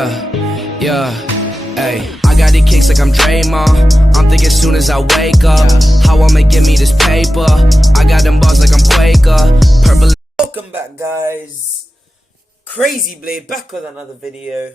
Yeah, hey, I got the kicks like I'm Draymond. I'm thinking soon as I wake up, how I'ma get me this paper. I got them bars like I'm Quaker. Purple. Welcome back, guys. Crazy Blade back with another video.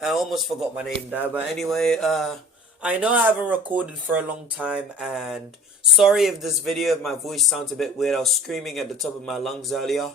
I almost forgot my name there, but anyway, I know I haven't recorded for a long time, and sorry if this video, if my voice sounds a bit weird. I was screaming at the top of my lungs earlier.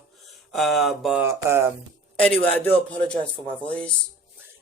Anyway, I do apologize for my voice.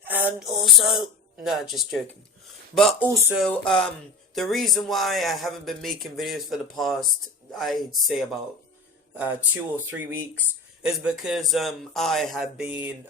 And also, no, just joking. But also, the reason why I haven't been making videos for the past, I'd say about 2 or 3 weeks, is because I have been,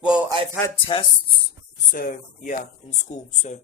well, I've had tests, so yeah, in school. So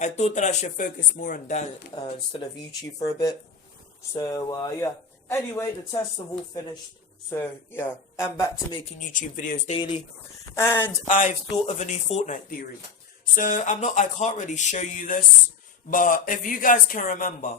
I thought that I should focus more on that instead of YouTube for a bit. So yeah. Anyway, the tests have all finished. So yeah, I'm back to making YouTube videos daily, and I've thought of a new Fortnite theory. So I can't really show you this, but if you guys can remember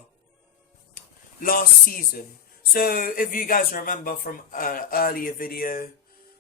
last season, so if you guys remember from an earlier video,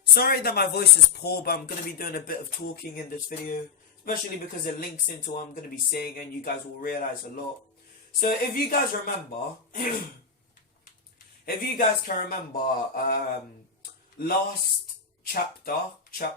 sorry that my voice is poor, but I'm going to be doing a bit of talking in this video, especially because it links into what I'm going to be saying, and you guys will realize a lot. So if you guys remember, if you guys can remember, last chapter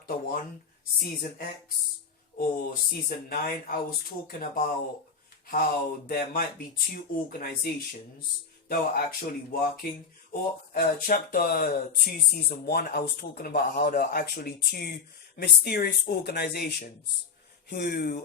1, season X, or season 9, I was talking about how there might be 2 organizations that were actually working. Or chapter 2, season 1, I was talking about how there are actually 2 mysterious organizations who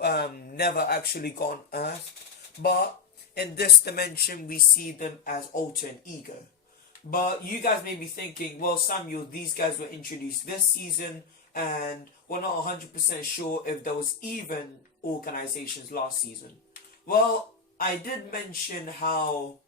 never actually got on Earth. But in this dimension, we see them as alter and ego. But you guys may be thinking, well, Samuel, these guys were introduced this season, and we're not 100% sure if there was even organizations last season. Well, I did mention how,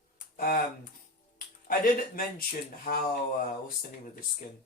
what's the name of the skin?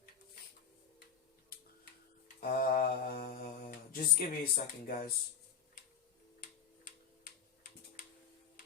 Just give me a second, guys.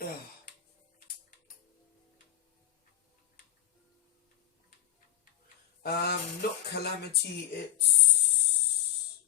Ugh. Not Calamity, it's,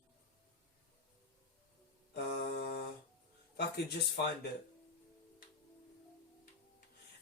if I could just find it.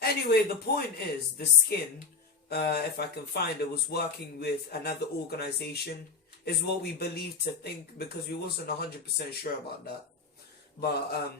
Anyway, the point is, the skin, if I can find it, was working with another organization, is what we believe to think, because we wasn't 100% sure about that. But,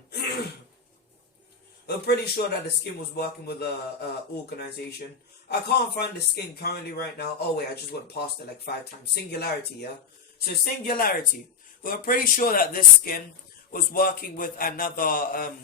I'm pretty sure that the skin was working with a organization. I can't find the skin currently right now. Oh wait, I just went past it like 5 times. Singularity, yeah? So Singularity. We're pretty sure that this skin was working with another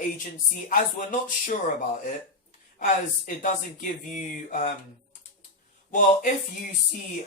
agency, as we're not sure about it, as it doesn't give you, well, if you see,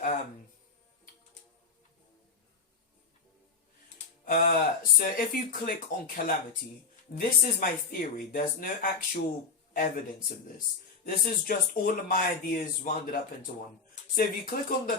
so if you click on Calamity, this is my theory. There's no actual evidence of this. This is just all of my ideas rounded up into one. So if you click on the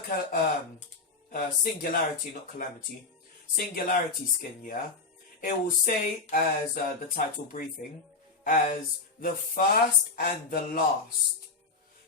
Singularity, not Calamity, Singularity skin, yeah, it will say as the title briefing, as the first and the last.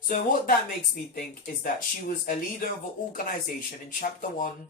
So what that makes me think is that she was a leader of an organization in chapter 1,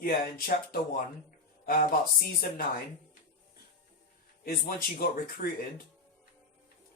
in chapter 1, about season 9, is when she got recruited.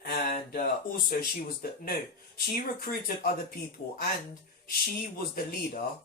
And also she was she recruited other people, and she was the leader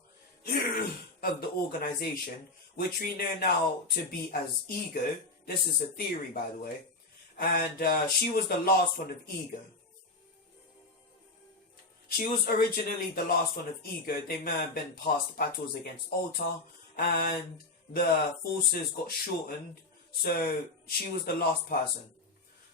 of the organization, which we know now to be as Ego. This is a theory, by the way. And she was the last one of Ego. She was originally the last one of Ego. They may have been past battles against Altar, and the forces got shortened, so she was the last person.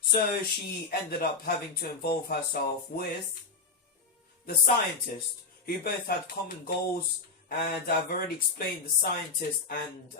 So she ended up having to involve herself with the scientist, who both had common goals, and I've already explained the scientist and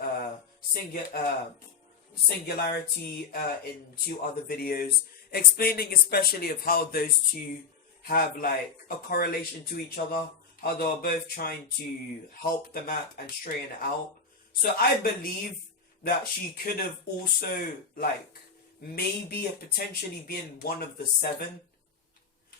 Singularity in 2 other videos, explaining especially of how those 2 have like a correlation to each other, how they are both trying to help the map and straighten it out. So I believe that she could have also like maybe potentially being one of the 7,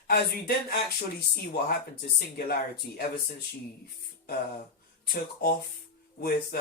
as we didn't actually see what happened to Singularity ever since she took off with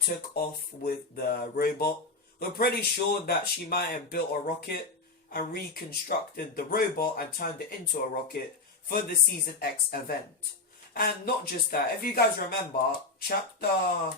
took off with the robot. We're pretty sure that she might have built a rocket and reconstructed the robot and turned it into a rocket for the Season X event. And not just that, if you guys remember, Chapter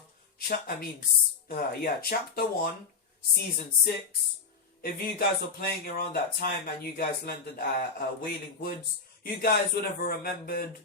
1, Season 6, if you guys were playing around that time and you guys landed at Wailing Woods, you guys would have remembered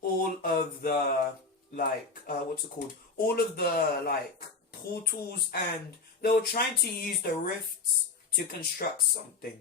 all of the, all of the, portals, and they were trying to use the rifts to construct something.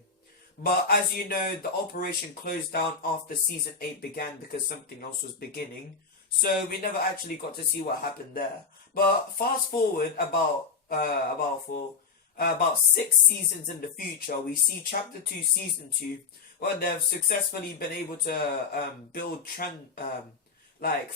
But as you know, the operation closed down after Season 8 began because something else was beginning. So we never actually got to see what happened there. But fast forward about 6 seasons in the future, we see Chapter 2, Season 2, where they've successfully been able to build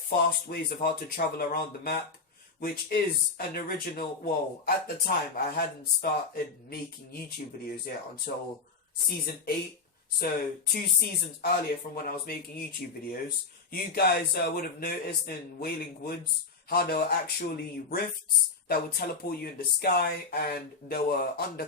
fast ways of how to travel around the map, which is an original. Well, at the time, I hadn't started making YouTube videos yet until Season 8, so 2 seasons earlier from when I was making YouTube videos. You guys would have noticed in Wailing Woods how there were actually rifts that would teleport you in the sky, and they were under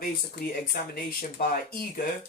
basically examination by Ego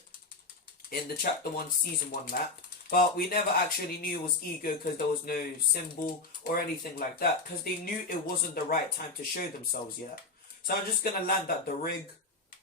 in the Chapter 1 Season 1 map. But we never actually knew it was Ego because there was no symbol or anything like that, because they knew it wasn't the right time to show themselves yet. So I'm just going to land at the rig.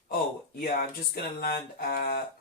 Oh, yeah, I'm just going to land at...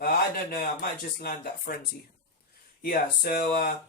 I don't know, I might just land at Frenzy. Yeah, so at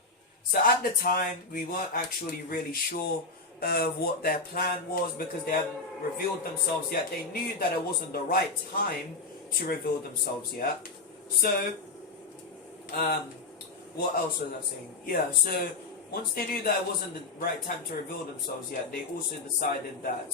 the time, we weren't actually really sure of what their plan was because they hadn't revealed themselves yet. They knew that it wasn't the right time to reveal themselves yet. So, what else was I saying? Yeah, so once they knew that it wasn't the right time to reveal themselves yet, they also decided that,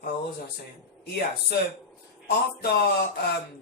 what was I saying? Yeah, so after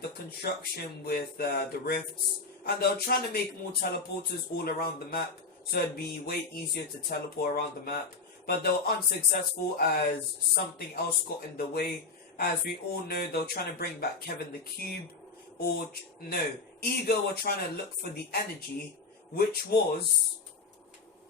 the construction with the rifts, and they were trying to make more teleporters all around the map, so it'd be way easier to teleport around the map, but they were unsuccessful as something else got in the way. As we all know, they were trying to bring back Kevin the Cube, or no, Ego were trying to look for the energy, which was,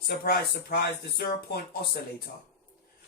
surprise, surprise, the 0-point oscillator.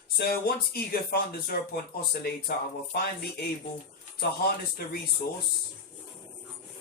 So once Ego found the 0-point oscillator and were finally able to harness the resource,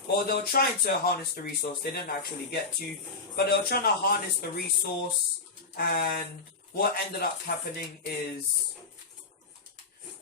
well, they were trying to harness the resource, they didn't actually get to, but they were trying to harness the resource, and what ended up happening is,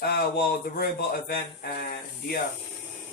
the robot event, and yeah,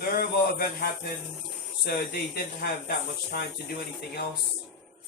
the robot event happened, so they didn't have that much time to do anything else.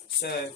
So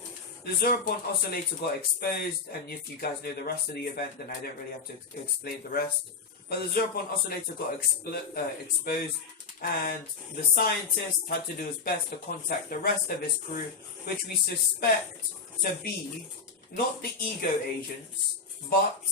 the 0-point oscillator got exposed, and if you guys know the rest of the event, then I don't really have to explain the rest. But the 0-point oscillator got exposed, and the scientist had to do his best to contact the rest of his crew, which we suspect to be not the Ego agents, but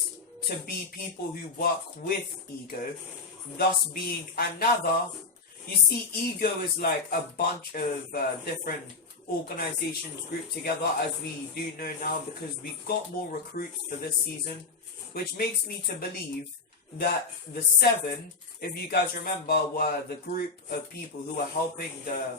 to be people who work with Ego, thus being another. You see, Ego is like a bunch of different organizations grouped together, as we do know now, because we got more recruits for this season, which makes me to believe that the 7, if you guys remember, were the group of people who were helping the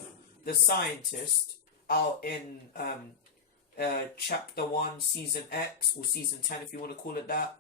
scientist out in Chapter 1, Season X, or Season 10 if you want to call it that.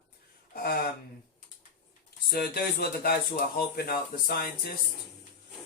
So those were the guys who were helping out the scientist,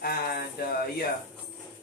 and yeah,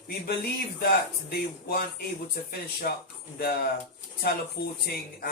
we believe that they weren't able to finish up the teleporting,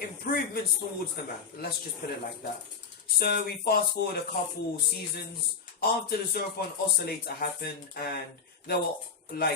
improvements towards the map, let's just put it like that. So we fast forward a couple seasons after the 0-point oscillator happened, and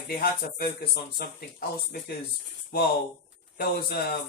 they had to focus on something else because, well, there was a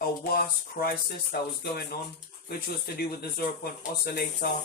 worse crisis that was going on, which was to do with the 0-point oscillator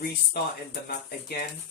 restarting the map again.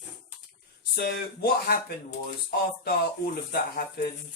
So what happened was, after all of that happened,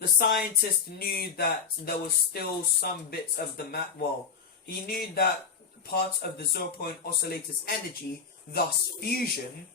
the scientist knew that there was still some bits of the map. Well, he knew that parts of the 0-point oscillator's energy, thus fusion.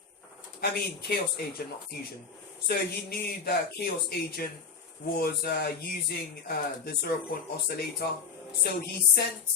I mean, Chaos Agent, not fusion. So he knew that Chaos Agent was using the 0-point oscillator So he sent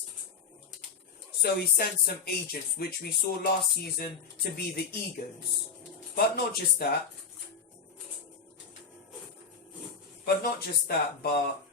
some agents, which we saw last season, to be the egos. But not just that, but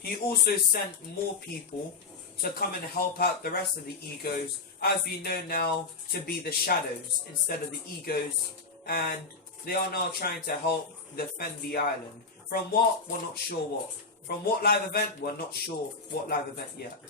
he also sent more people to come and help out the rest of the egos, as we know now to be the shadows instead of the egos, and they are now trying to help defend the island. From what? We're not sure what. From what live event? We're not sure what live event yet.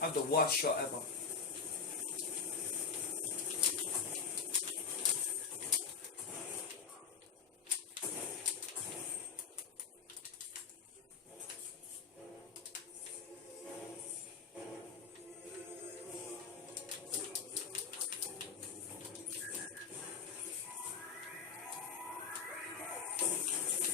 I have the worst shot ever.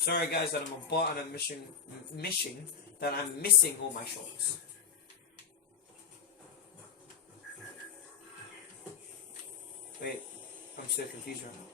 Sorry guys that I'm a bot and I'm missing all my shots. Wait, I'm so confused right now.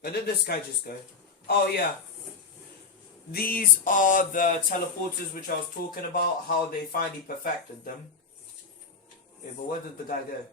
Where did this guy just go? Oh yeah. These are the teleporters which I was talking about, how they finally perfected them. Okay, but where did the guy go?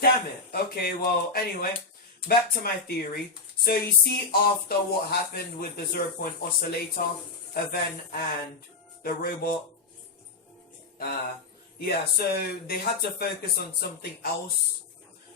Damn it. Okay, well, anyway, back to my theory. So you see, after what happened with the 0-point oscillator event and the robot, yeah, so they had to focus on something else.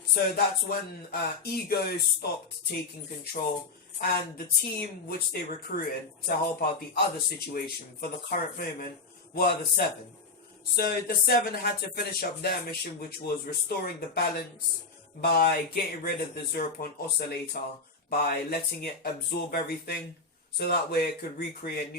So that's when egos stopped taking control, and the team which they recruited to help out the other situation for the current moment were the 7. So the 7 had to finish up their mission, which was restoring the balance by getting rid of the 0-point oscillator, by letting it absorb everything, so that way it could recreate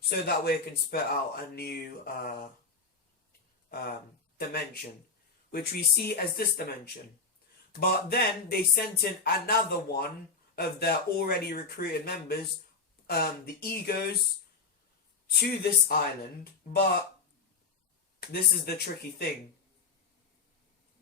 so that way it can spit out a new dimension, which we see as this dimension. But then they sent in another one of their already recruited members, the egos, to this island. But this is the tricky thing.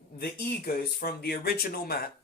The egos from the original map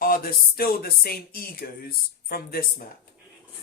are still the same egos from this map.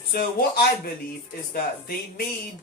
So what I believe is that they made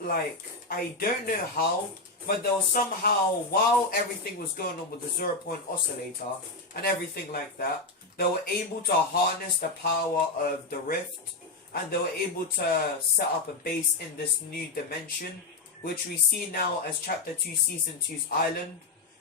like, I don't know how, but there was somehow, while everything was going on with the 0-point oscillator and everything like that, they were able to harness the power of the rift, and they were able to set up a base in this new dimension, which we see now as Chapter 2 Season 2's island,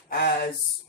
as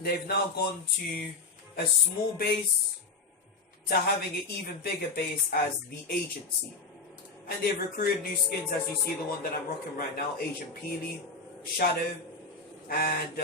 they've now gone to a small base to having an even bigger base as the agency. And they've recruited new skins, as you see the one that I'm rocking right now, Agent Peely, Shadow, and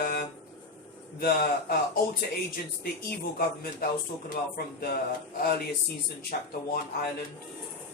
the alter agents, the evil government that I was talking about from the earlier season, Chapter 1 island,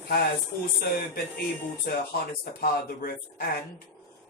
has also been able to harness the power of the rift, and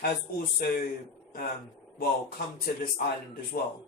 has also, well, come to this island as well.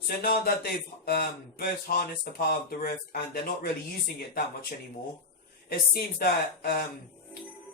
So now that they've both harnessed the power of the rift, and they're not really using it that much anymore, it seems that,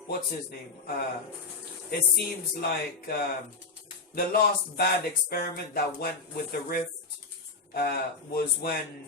what's his name? It seems like the last bad experiment that went with the rift was when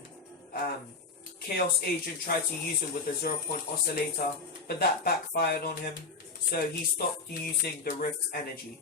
Chaos Agent tried to use it with the 0-point oscillator, but that backfired on him, so he stopped using the rift's energy,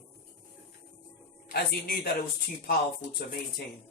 as he knew that it was too powerful to maintain.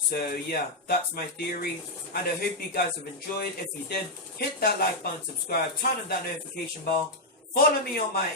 So yeah, that's my theory, and I hope you guys have enjoyed. If you did, hit that like button, subscribe, turn on that notification bell, follow me on my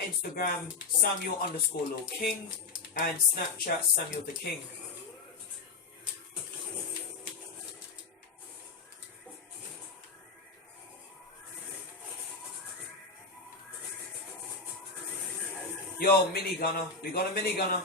Instagram, Samuel_LilKing, and Snapchat, Samuel the King. Yo, mini gunner. We got a mini gunner.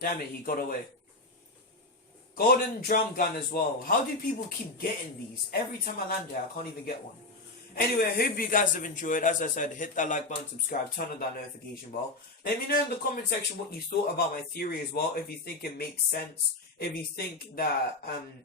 Damn it, he got away. Golden drum gun as well. How do people keep getting these? Every time I land there, I can't even get one. Anyway, I hope you guys have enjoyed. As I said, hit that like button, subscribe, turn on that notification bell. Let me know in the comment section what you thought about my theory as well. If you think it makes sense. If you think that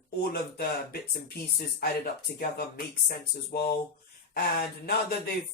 all of the bits and pieces added up together make sense as well. And now that they've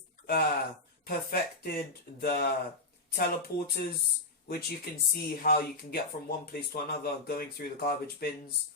perfected the teleporters, which you can see how you can get from one place to another going through the garbage bins,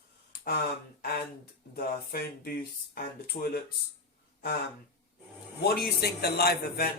and the phone booths and the toilets. What do you think the live event?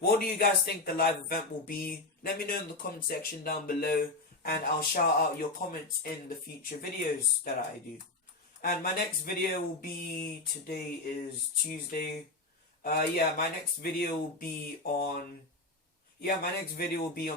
What do you guys think the live event will be? Let me know in the comment section down below, and I'll shout out your comments in the future videos that I do. And my next video will be, today is Tuesday. My next video will be on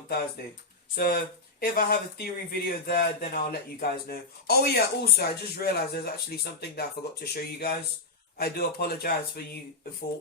Thursday. So if I have a theory video there, then I'll let you guys know. Oh yeah, also I just realized there's actually something that I forgot to show you guys. I do apologize for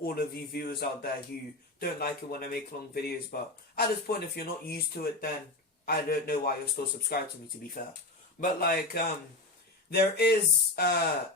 all of you viewers out there who don't like it when I make long videos, but at this point, if you're not used to it, then I don't know why you're still subscribed to me, to be fair. But like, there is,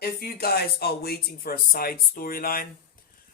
if you guys are waiting for a side storyline,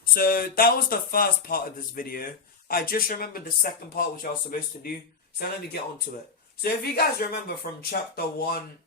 so that was the first part of this video. I just remembered the second part, which I was supposed to do, so let me get onto it. So if you guys remember from chapter 1,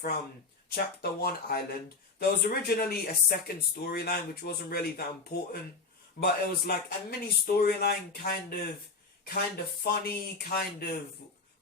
from chapter 1 Island, there was originally a second storyline, which wasn't really that important, but it was like a mini storyline, kind of funny, kind of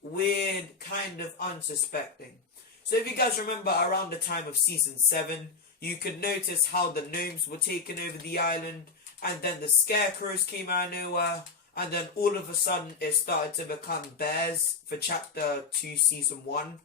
weird, kind of unsuspecting. So if you guys remember around the time of season 7, you could notice how the gnomes were taking over the island, and then the scarecrows came out of nowhere, and then all of a sudden it started to become bears for chapter 2 season 1.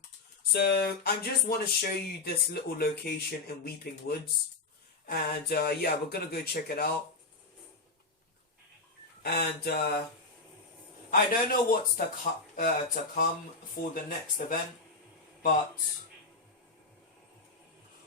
So I just want to show you this little location in Weeping Woods, and we're gonna go check it out. And I don't know what's to come for the next event, but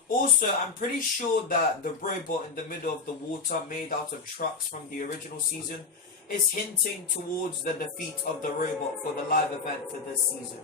also I'm pretty sure that the robot in the middle of the water, made out of trucks from the original season, is hinting towards the defeat of the robot for the live event for this season.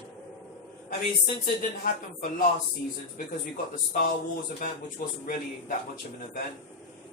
I mean, since it didn't happen for last season, because we got the Star Wars event, which wasn't really that much of an event,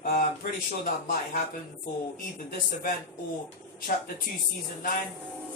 I'm pretty sure that might happen for either this event or chapter 2 season 9,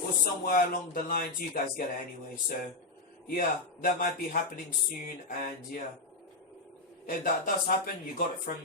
or somewhere along the lines. You guys get it anyway, so yeah, that might be happening soon. And yeah, if that does happen, you got it from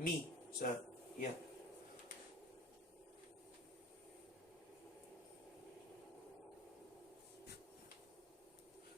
me, so yeah.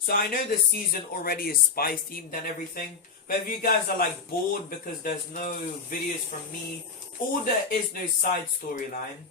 So I know this season already is spy themed and everything, but if you guys are like bored because there's no videos from me, or there is no side storyline,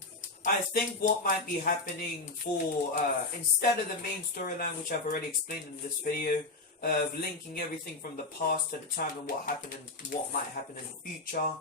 I think what might be happening for, instead of the main storyline, which I've already explained in this video, of linking everything from the past to the time and what happened and what might happen in the future,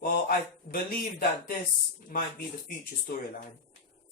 well, I believe that this might be the future storyline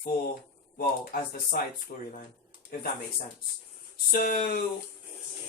for, well, as the side storyline, if that makes sense. So,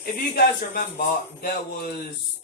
if you guys remember, there was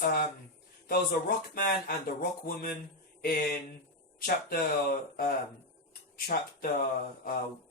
there was a rock man and a rock woman in chapter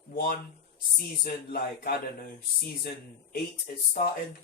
1, season, like, I don't know, season 8 it started.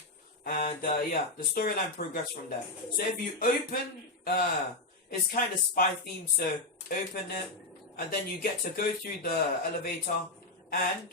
And, the storyline progressed from there. So if you open, it's kind of spy themed, so open it, and then you get to go through the elevator, and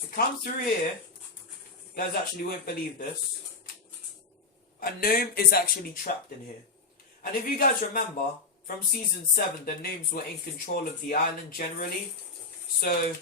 to come through here, you guys actually won't believe this, a gnome is actually trapped in here. And if you guys remember, from season 7, the gnomes were in control of the island generally. So,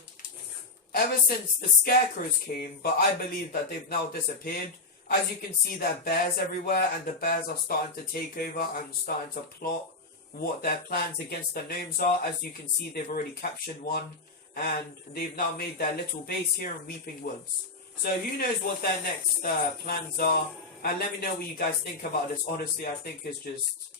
ever since the scarecrows came, but I believe that they've now disappeared. As you can see, there are bears everywhere, and the bears are starting to take over and starting to plot what their plans against the gnomes are. As you can see, they've already captured one, and they've now made their little base here in Weeping Woods. So who knows what their next plans are, and let me know what you guys think about this. Honestly, I think it's just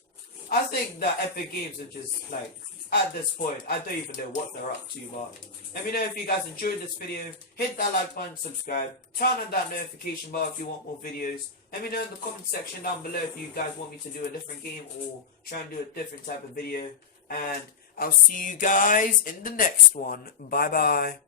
I think that Epic Games are just like, at this point, I don't even know what they're up to, but let me know if you guys enjoyed this video. Hit that like button, subscribe, turn on that notification bar if you want more videos. Let me know in the comment section down below if you guys want me to do a different game or try and do a different type of video. And I'll see you guys in the next one. Bye bye.